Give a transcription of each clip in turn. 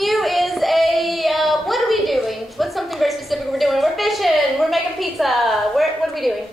you is what are we doing? What's something very specific we're doing? We're fishing, we're making pizza. What are we doing?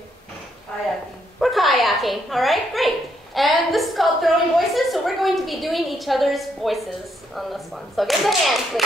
Kayaking. We're kayaking, all right, great. And this is called throwing voices, so we're going to be doing each other's voices on this one. So give us a hand, please.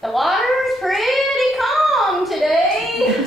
The water's pretty calm today.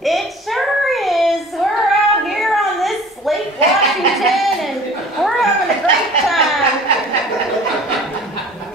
It sure is. We're out here on this Lake Washington and we're having a great time.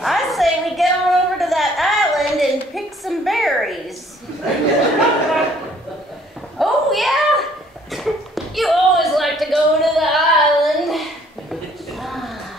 I say we get on over to that island and pick some berries. Oh yeah? You always like to go to the island.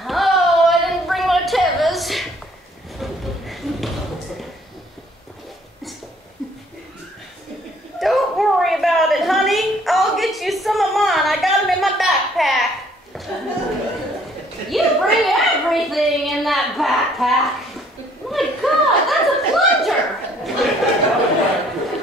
Oh, I didn't bring my tevas. Don't worry about it, honey. I'll get you some of mine. I got them in my backpack. You bring everything in that backpack. My God, that's a plunger.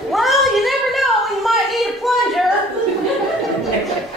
Well, you never know. You might need a plunger.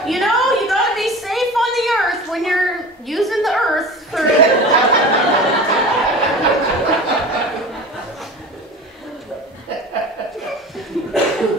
You know, you gotta be safe on the earth when you're using the earth for...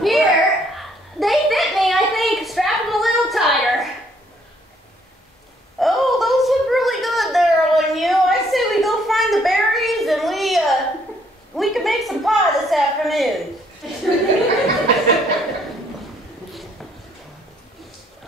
Here, they fit me, I think. Strap them a little tighter. Oh, those look really good there on you. I say we go find the berries and we can make some pie this afternoon.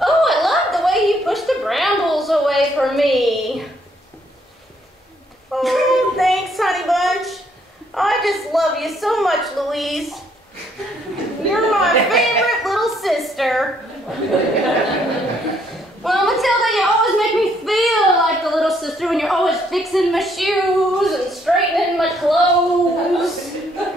Oh, I love the way you push the brambles away from me. Oh, thanks, honey bunch. I just love you so much, Louise. You're my favorite little sister.